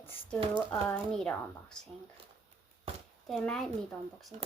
let's do a needle unboxing. Det är med needle unboxing.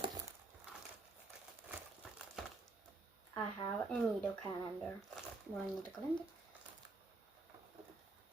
I have a needle calendar. More needle calendar.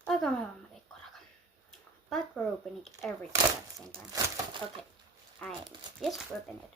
Aika me olemme viikkorakan. But we're opening everything at the same time. Okay. I just open it.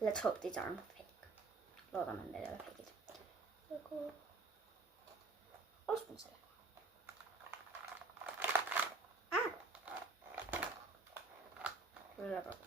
Let's hope these aren't fake. Luotamme ne teille feikit. Olisiko se? Kyllä varmaan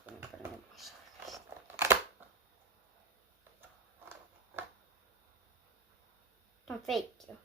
on fake jo.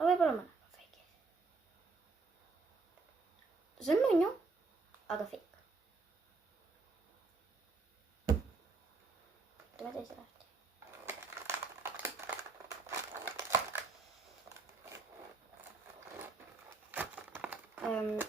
Voi olla mä fake. Se on jo aika fake. Mä tein se lähtee.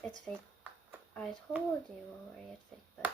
It's fake. I told you already it's fake, but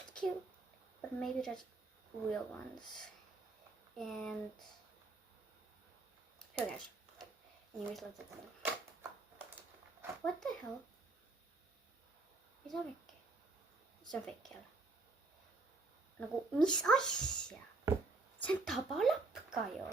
it's cute. But maybe there's real ones. And who cares? Anyways, let's open it. What the hell? Is that fake? Se on fake. No kun, missä asia? Sen tapalapka jo.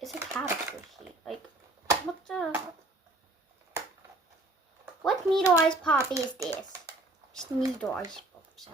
Is it happy? Like, what the? What needle ice pop is this? It's needle ice pops.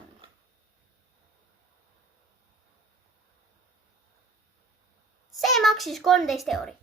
Se maksis €13.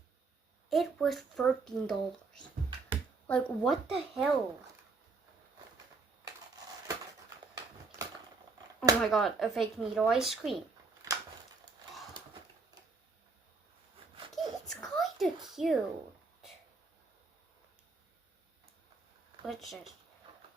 It was $13. Like, what the hell? Oh my god, a fake needle ice cream. It's kinda cute. Let's just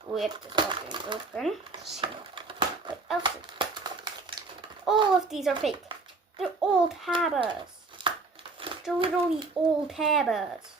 whip this open. See what else. All of these are fake. They're old habits. They're literally old habits.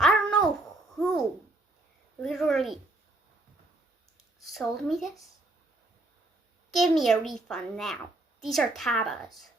I don't know who literally sold me this. Give me a refund now. These are tabas.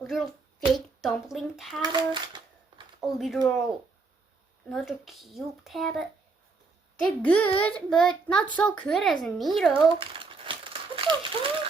A little fake dumpling taba. A literal, not a cube taba. They're good, but not so good as a needle. What the heck?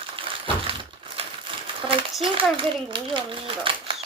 But I think I'm getting real needles.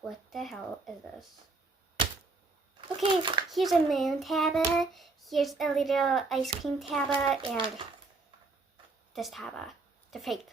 What the hell is this? Okay, here's a moon taba. Here's a little ice cream taba, and this taba. They're fake.